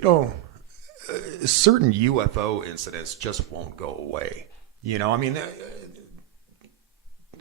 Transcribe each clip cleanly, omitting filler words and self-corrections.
You know, certain UFO incidents just won't go away. I mean,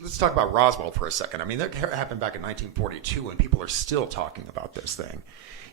let's talk about Roswell for a second. I mean, that happened back in 1942, and people are still talking about this thing.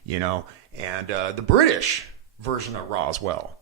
And the British version of Roswell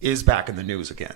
is back in the news again.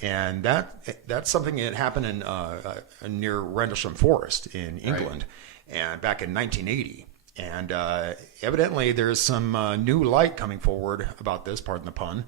And that's something that happened in near Rendlesham Forest in England, right, and back in 1980. And evidently there's some new light coming forward about this, pardon the pun,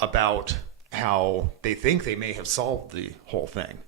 about how they think they may have solved the whole thing.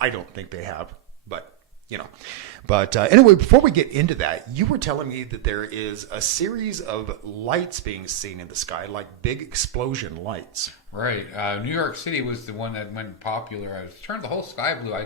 I don't think they have, but anyway, before we get into that, you were telling me that there is a series of lights being seen in the sky, like big explosion lights. Right. New York City was the one that went popular. I turned the whole sky blue.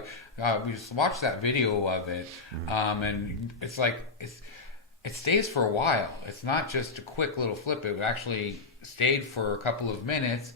We just watched that video of it, and it's like it stays for a while. It's not just a quick little flip. It actually stayed for a couple of minutes.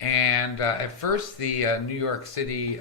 And at first, the New York City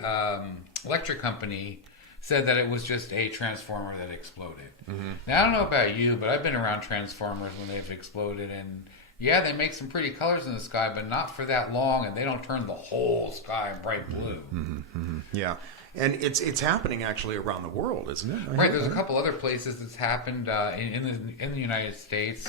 electric company said that it was just a transformer that exploded. Mm-hmm. Now, I don't know about you, but I've been around transformers when they've exploded, and yeah, they make some pretty colors in the sky, but not for that long, and they don't turn the whole sky bright blue. Mm-hmm. Mm-hmm. Yeah, and it's happening actually around the world, isn't it? Right. There's a couple other places that's happened in the United States.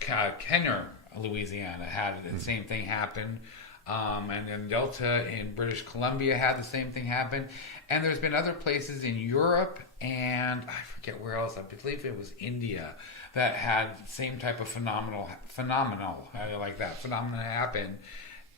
Kenner, Louisiana, had the same thing happen. And then Delta in British Columbia had the same thing happen. And there's been other places in Europe and I forget where else. I believe it was India that had the same type of phenomenal phenomenon happen.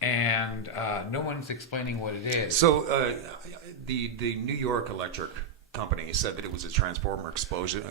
And no one's explaining what it is. So the New York Electric Company said that it was a transformer explosion.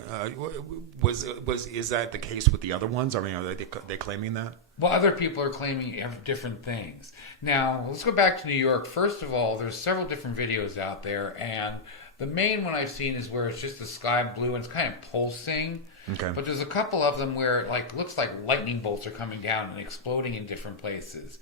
Is that the case with the other ones? I mean, are they claiming that? Well, other people are claiming different things. Now, let's go back to New York. First of all, there's several different videos out there, and the main one I've seen is where it's just the sky blue and it's kind of pulsing. Okay. But there's a couple of them where it looks like lightning bolts are coming down and exploding in different places.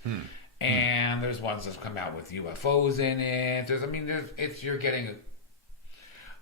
And there's ones that come out with UFOs in it.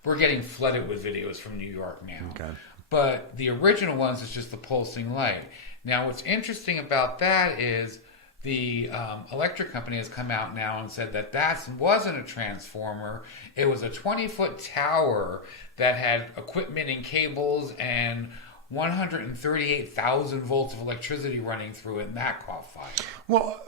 We're getting flooded with videos from New York now. Okay. But the original ones is just the pulsing light. Now, what's interesting about that is the electric company has come out now and said that wasn't a transformer. It was a 20-foot tower that had equipment and cables and 138,000 volts of electricity running through it, and that caught fire. Well,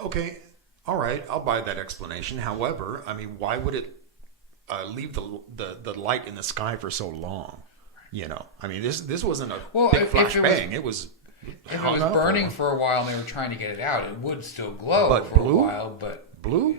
okay. All right. I'll buy that explanation. However, I mean, why would it leave the light in the sky for so long? I mean, this wasn't a big flash bang. It was if it was burning for a while and they were trying to get it out, it would still glow for a while. But blue?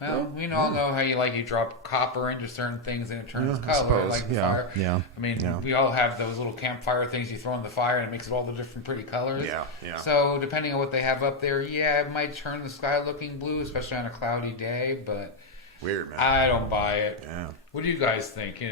Well, we all know how you drop copper into certain things and it turns color, like fire. Yeah. I mean, we all have those little campfire things you throw in the fire and it makes it all the different pretty colors. Yeah. So depending on what they have up there, it might turn the sky looking blue, especially on a cloudy day. But weird, man. I don't buy it. Yeah. What do you guys think?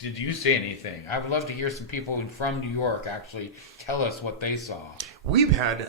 Did you see anything? I would love to hear some people from New York actually tell us what they saw. We've had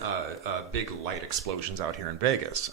big light explosions out here in Vegas.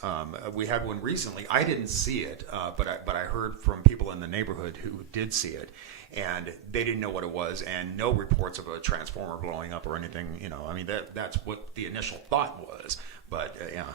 We had one recently. I didn't see it, but I heard from people in the neighborhood who did see it, and they didn't know what it was, and no reports of a transformer blowing up or anything. I mean, that's what the initial thought was. But yeah.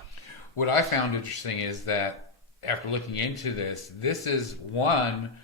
What I found interesting is that after looking into this is one.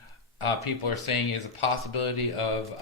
People are saying is a possibility of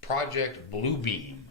Project Bluebeam.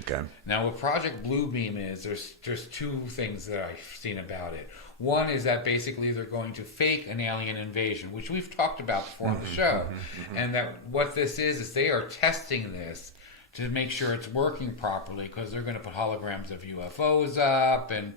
Okay. Now, what Project Bluebeam is, there's two things that I've seen about it. One is that basically they're going to fake an alien invasion, which we've talked about before on the show, and that what this is they are testing this to make sure it's working properly because they're going to put holograms of UFOs up, and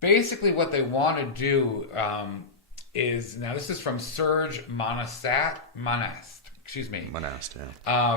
basically what they want to do. Now this is from Serge Monast,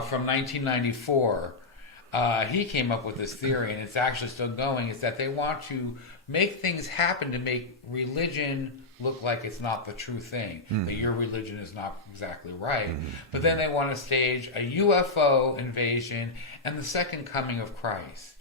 from 1994. He came up with this theory, and it's actually still going, is that they want to make things happen to make religion look like it's not the true thing, that your religion is not exactly right. But then they want to stage a UFO invasion and the second coming of Christ.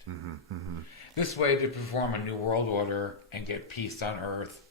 This way to perform a new world order and get peace on earth.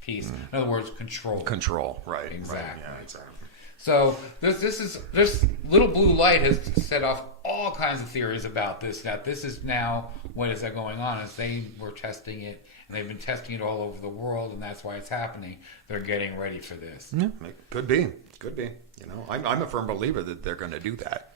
Peace. In other words, control. Control, right. Exactly. Right. Yeah, exactly. So this little blue light has set off all all kinds of theories about this, that this is now what is that going on, as they were testing it, and they've been testing it all over the world, and that's why it's happening. They're getting ready for this. Yeah, could be. I'm a firm believer that they're going to do that,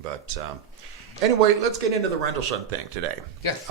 but anyway, let's get into the Rendlesham thing today. Yes.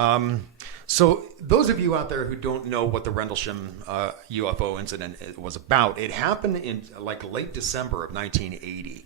So those of you out there who don't know what the Rendlesham UFO incident was about, it happened in late December of 1980,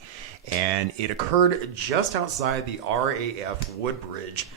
and it occurred just outside the RAF Woodbridge,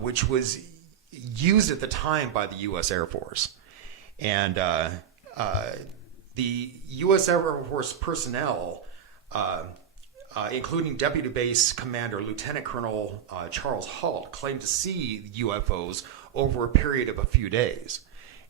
which was used at the time by the U.S. Air Force. And the U.S. Air Force personnel, including Deputy Base Commander Lieutenant Colonel Charles Halt, claimed to see UFOs over a period of a few days.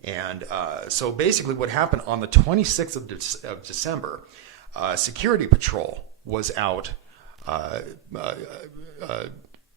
And so basically what happened on the 26th of December, Security Patrol was out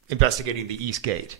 investigating the East Gate,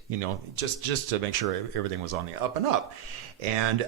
just to make sure everything was on the up and up. And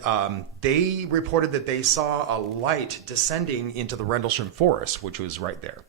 they reported that they saw a light descending into the Rendlesham Forest, which was right there.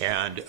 And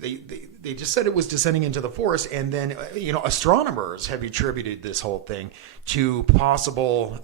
they just said it was descending into the forest. And then, astronomers have attributed this whole thing to possible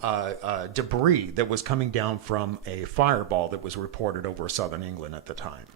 debris that was coming down from a fireball that was reported over southern England at the time.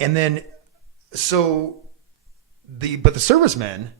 And then, but the servicemen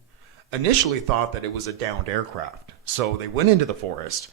initially thought that it was a downed aircraft. So they went into the forest,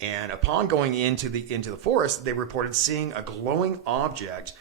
and upon going into the forest, they reported seeing a glowing object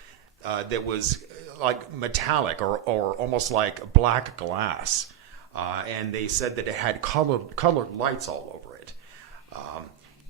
that was like metallic or almost like black glass. And they said that it had colored lights all over it.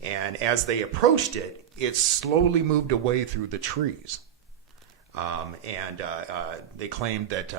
And as they approached it, it slowly moved away through the trees. And they claimed that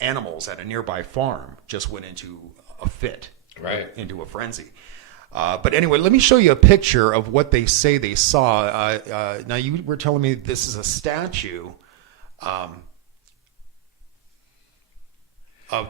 animals at a nearby farm just went into a fit, right, into a frenzy. But anyway, let me show you a picture of what they say they saw. Now, you were telling me this is a statue of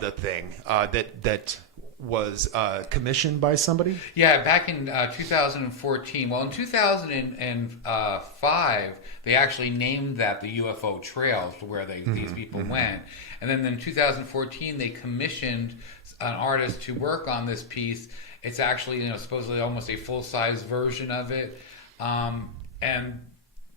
the thing that was commissioned by somebody? Yeah, back in 2014. Well, in 2005, they actually named that the UFO Trails, to where these people went. And then in 2014, they commissioned an artist to work on this piece. It's actually, supposedly almost a full-size version of it. And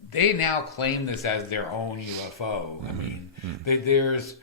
they now claim this as their own UFO. I mean, there's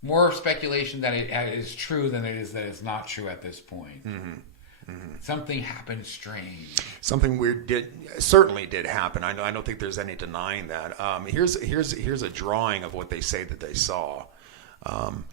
more speculation that it is true than it is that it's not true at this point. Something happened strange. Something weird certainly did happen. I don't think there's any denying that. Here's a drawing of what they say that they saw.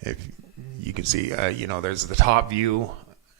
If you can see, there's the top view.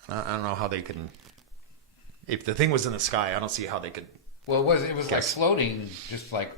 I don't know how they can. If the thing was in the sky, I don't see how they could. Well, it was like floating, just like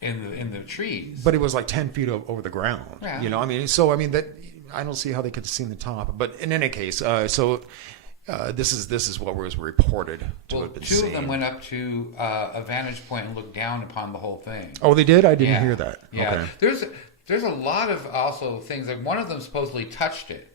in the trees. But it was like 10 feet over the ground. Yeah. That I don't see how they could have seen the top. But in any case, this is what was reported to have been seen. Two of them went up to a vantage point and looked down upon the whole thing. Oh, they did? I didn't hear that. Yeah. Okay. There's a lot of also things, like one of them supposedly touched it.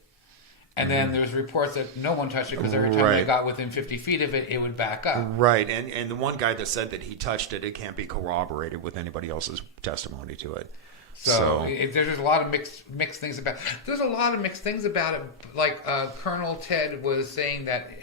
And then there's reports that no one touched it, because every time they got within 50 feet of it, it would back up. Right. And the one guy that said that he touched it, it can't be corroborated with anybody else's testimony to it. So there's a lot of mixed things about it. There's a lot of mixed things about it. Like Colonel Ted was saying that,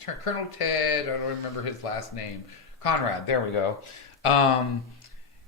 Colonel Ted, I don't remember his last name, Conrad, there we go.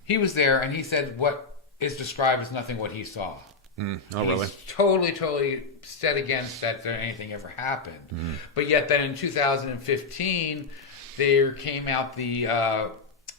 He was there, and he said what is described as nothing what he saw. Really? He's totally set against that anything ever happened. But yet then in 2015, there came out the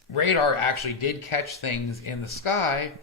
radar actually did catch things in the sky,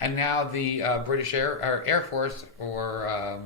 and now the British Air Force, or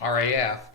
RAF,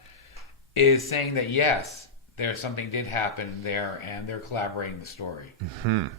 is saying that yes, there's something did happen there, and they're collaborating the story. So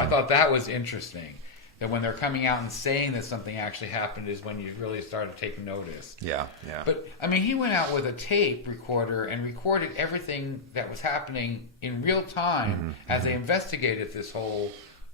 I thought that was interesting. That when they're coming out and saying that something actually happened is when you really start to take notice. Yeah. But, I mean, he went out with a tape recorder and recorded everything that was happening in real time as they investigated this whole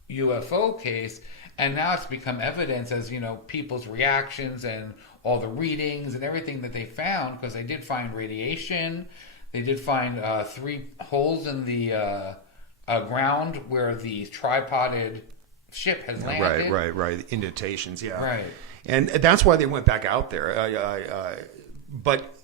UFO case. And now it's become evidence as, people's reactions and all the readings and everything that they found, because they did find radiation. They did find 3 holes in the ground where the tripoded ship has landed. Right. Indentations, yeah. Right. And that's why they went back out there. But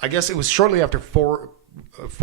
I guess it was shortly after 4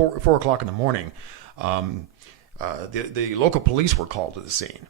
o'clock in the morning. The local police were called to the scene,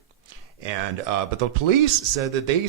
and but the police said that they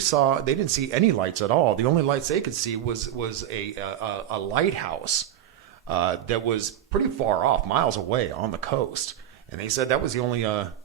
didn't see any lights at all. The only lights they could see was a lighthouse that was pretty far off, miles away on the coast, and they said that was the only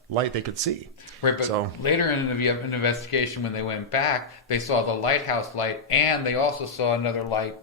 light they could see. Right, but later in the investigation, when they went back, they saw the lighthouse light, and they also saw another light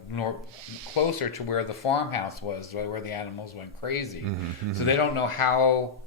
closer to where the farmhouse was, where the animals went crazy. So they don't know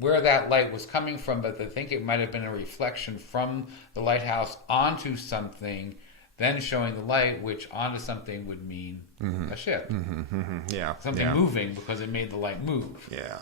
where that light was coming from, but they think it might have been a reflection from the lighthouse onto something, then showing the light, which onto something would mean a ship. Yeah, something moving, because it made the light move. Yeah.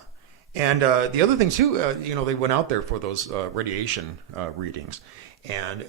And the other thing too, they went out there for those radiation readings, and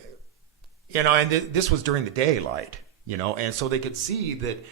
this was during the daylight, and so they could see that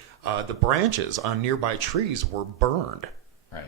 the branches on nearby trees were burned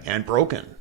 and broken.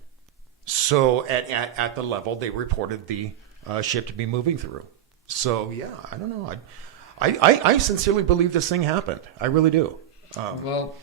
So at the level they reported the ship to be moving through. So yeah, I don't know. I sincerely believe this thing happened. I really do. Well,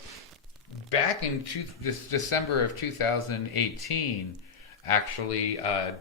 back in this December of 2018, actually,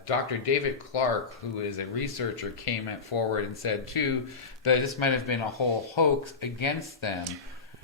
Dr. David Clark, who is a researcher, came forward and said, too, that this might have been a whole hoax against them.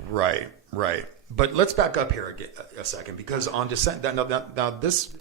Right. But let's back up here a second, because on December, now this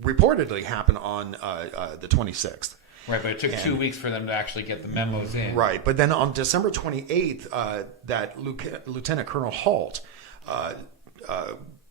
reportedly happened on the 26th. Right, but it took 2 weeks for them to actually get the memos in. Right, but then on December 28th, that Lieutenant Colonel Halt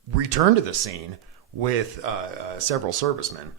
returned to the scene with several servicemen,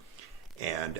and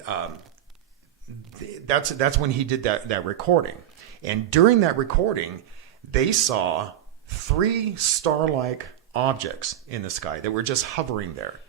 that's when he did that recording. And during that recording, they saw 3 star-like objects in the sky that were just hovering there.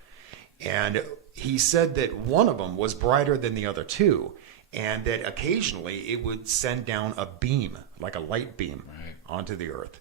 And he said that one of them was brighter than the other 2, and that occasionally it would send down a beam, like a light beam, onto the earth.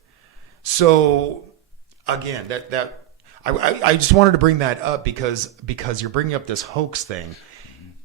So again, I just wanted to bring that up because you're bringing up this hoax thing,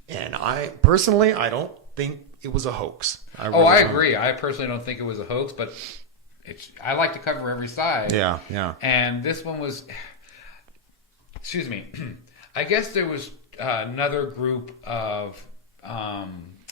and I personally don't think it was a hoax. I agree. I personally don't think it was a hoax, but I like to cover every side. Yeah. And this one was, excuse me, I guess there was another group of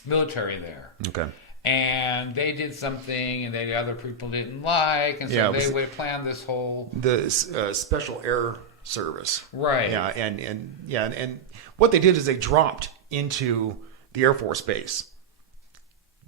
military there. Okay. And they did something, and the other people didn't like, and so they would plan this whole Special Air Service, right? Yeah, and what they did is they dropped into the Air Force Base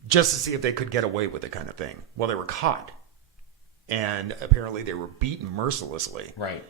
just to see if they could get away with it, kind of thing. Well, they were caught, and apparently they were beaten mercilessly. Right.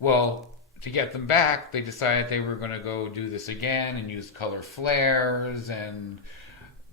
Well, to get them back, they decided they were going to go do this again and use color flares and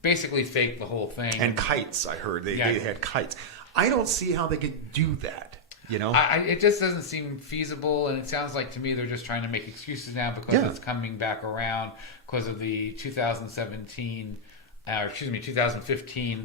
basically fake the whole thing. And kites, I heard. They had kites. I don't see how they could do that, it just doesn't seem feasible, and it sounds like to me they're just trying to make excuses now because it's coming back around because of the 2015,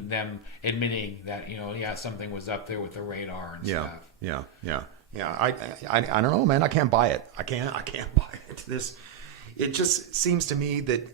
them admitting that, something was up there with the radar and stuff. Yeah. I don't know, man. I can't buy it. I can't buy it. It just seems to me that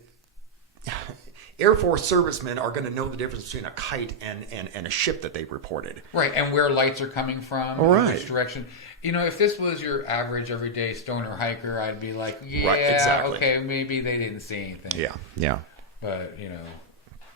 Air Force servicemen are going to know the difference between a kite and a ship that they've reported. Right, and where lights are coming from, which direction. If this was your average everyday stoner hiker, I'd be like, okay, maybe they didn't see anything. Yeah. But,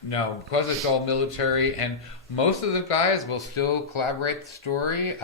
no, because it's all military, and most of the guys will still collaborate the story.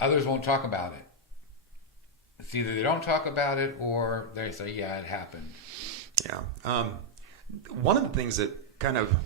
Others won't talk about it. It's either they don't talk about it or they say, it happened. Yeah. One of the things that kind of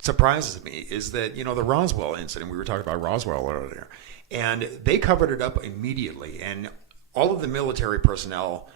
surprises me is that, the Roswell incident, we were talking about Roswell earlier, and they covered it up immediately. And all of the military personnel,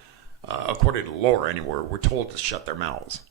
according to lore anywhere, were told to shut their mouths.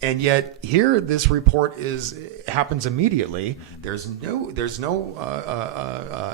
And yet here, this report happens immediately. There's no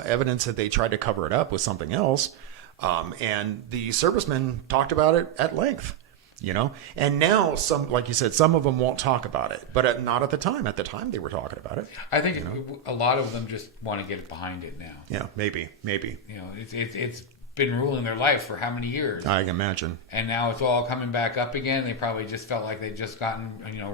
evidence that they tried to cover it up with something else. And the servicemen talked about it at length. And now like you said, some of them won't talk about it, but not at the time. At the time, they were talking about it. I think a lot of them just want to get behind it now. Yeah, maybe. It's been ruling their life for how many years? I can imagine. And now it's all coming back up again. They probably just felt like they'd just gotten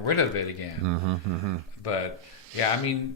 rid of it again. But yeah, I mean,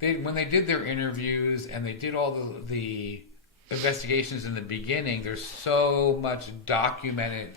when they did their interviews and they did all the investigations in the beginning, there's so much documented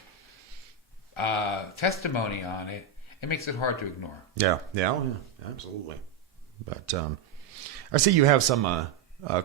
testimony on it. It makes it hard to ignore. Yeah, absolutely. But I see you have some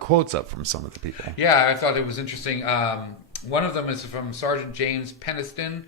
quotes up from some of the people. Yeah, I thought it was interesting. One of them is from Sergeant James Peniston.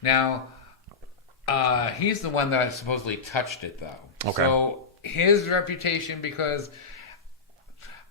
Now, he's the one that supposedly touched it, though. Okay. So his reputation, because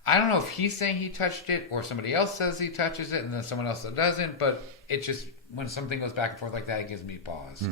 I don't know if he's saying he touched it or somebody else says he touches it and then someone else that doesn't, but it just, when something goes back and forth like that, it gives me pause.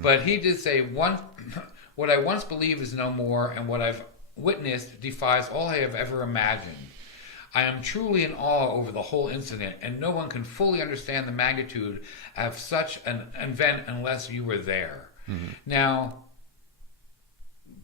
But he did say, what I once believed is no more, and what I've witnessed defies all I have ever imagined. I am truly in awe over the whole incident, and no one can fully understand the magnitude of such an event unless you were there. Now,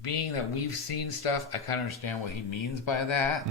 being that we've seen stuff, I kind of understand what he means by that.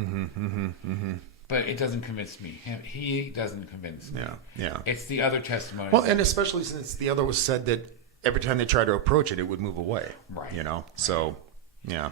But it doesn't convince me. He doesn't convince me. Yeah. It's the other testimony. Well, and especially since the other was said that every time they tried to approach it, it would move away. Right. So, yeah.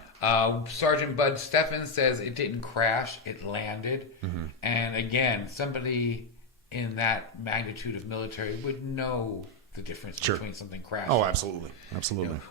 Sergeant Bud Steffens says it didn't crash, it landed. And again, somebody in that magnitude of military would know the difference between something crashing. Oh, absolutely.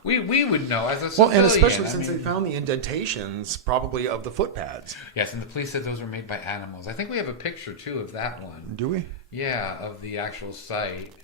We would know as a civilian. Well, and especially since they found the indentations probably of the footpads. Yes, and the police said those were made by animals. I think we have a picture, too, of that one. Do we? Yeah, of the actual site.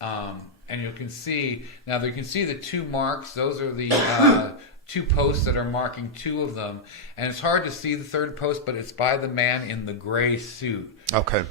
And you can see, now you can see the two marks. Those are the two posts that are marking two of them. And it's hard to see the third post, but it's by the man in the gray suit. Okay.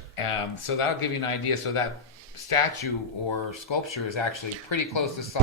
So that'll give you an idea. So that statue or sculpture is actually pretty close to size.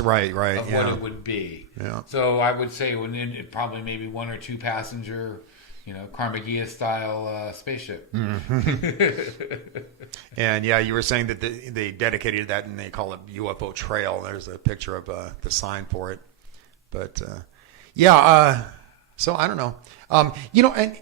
Right. Of what it would be. Yeah. So I would say it probably maybe 1 or 2 passenger, Carmageddon style spaceship. And yeah, you were saying that they dedicated that and they call it UFO Trail. There's a picture of the sign for it. But so I don't know. And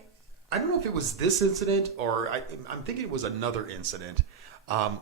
I don't know if it was this incident or I'm thinking it was another incident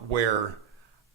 where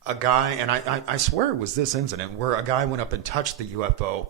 a guy, and I swear it was this incident, where a guy went up and touched the UFO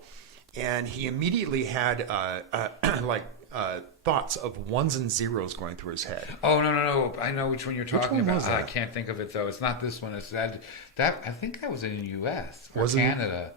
and he immediately had thoughts of ones and zeros going through his head. Oh, no. I know which one you're talking about. Was that? I can't think of it, though. It's not this one. It's that I think that was in the U.S. or Was it? Canada.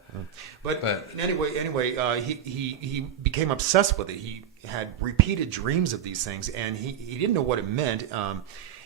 But anyway, he became obsessed with it. He had repeated dreams of these things, and he didn't know what it meant.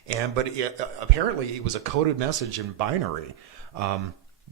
Apparently it was a coded message in binary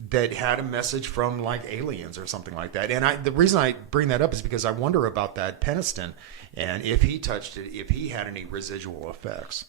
that had a message from like aliens or something like that. And the reason I bring that up is because I wonder about that Peniston and if he touched it, if he had any residual effects,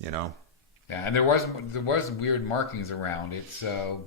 Yeah, and there was weird markings around it, so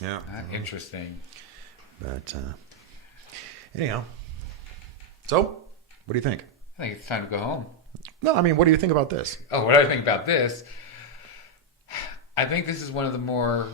yeah, interesting. But anyhow, so what do you think? I think it's time to go home. No, I mean, what do you think about this? Oh, what do I think about this? I think this is one of the more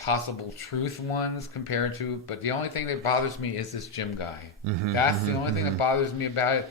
possible truth ones compared to, but the only thing that bothers me is this Jim guy. That's the only thing that bothers me about it.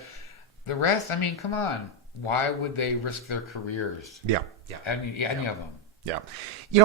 The rest, I mean, come on. Why would they risk their careers? Yeah. Any of them. Yeah.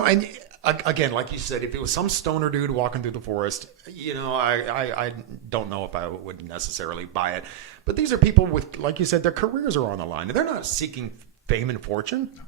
And again, like you said, if it was some stoner dude walking through the forest, I don't know if I would necessarily buy it. But these are people with, like you said, their careers are on the line. They're not seeking fame and fortune,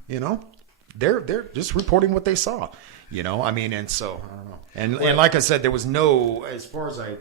They're just reporting what they saw, I mean, and so, I don't know. And like I said, there was no, as far as I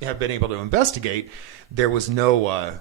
have been able to investigate, there was no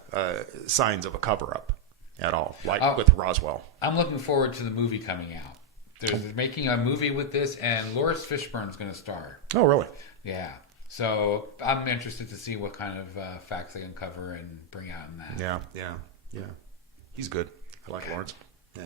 signs of a cover-up at all, like with Roswell. I'm looking forward to the movie coming out. They're making a movie with this, and Lawrence Fishburne's going to star. Oh, really? Yeah. So I'm interested to see what kind of facts they uncover and bring out in that. Yeah. He's good. I like Lawrence. Yeah.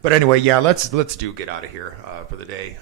But anyway, let's get out of here for the day.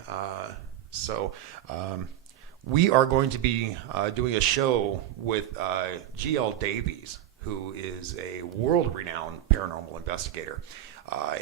So we are going to be doing a show with G.L. Davies, who is a world-renowned paranormal investigator.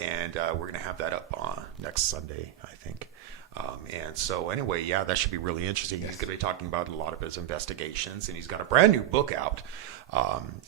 And we're going to have that up next Sunday, I think. And so anyway, yeah, that should be really interesting. He's going to be talking about a lot of his investigations, and he's got a brand new book out.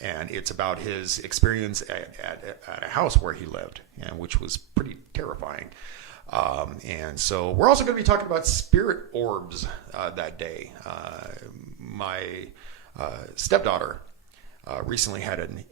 And it's about his experience at a house where he lived, and which was pretty terrifying. And so we're also going to be talking about spirit orbs that day. My stepdaughter recently had an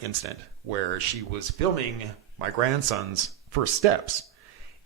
incident where she was filming my grandson's first steps.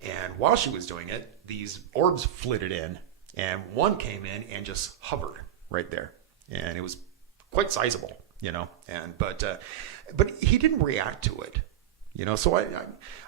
And while she was doing it, these orbs flitted in, and one came in and just hovered right there. And it was quite sizable, you know, but he didn't react to it. You know, so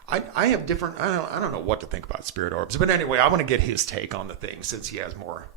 I have different, I don't know what to think about spirit orbs. But anyway, I want to get his take on the thing since he has more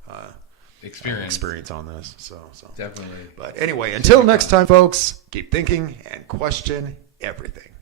experience on this. So definitely. But anyway, until next time, folks, keep thinking and question everything.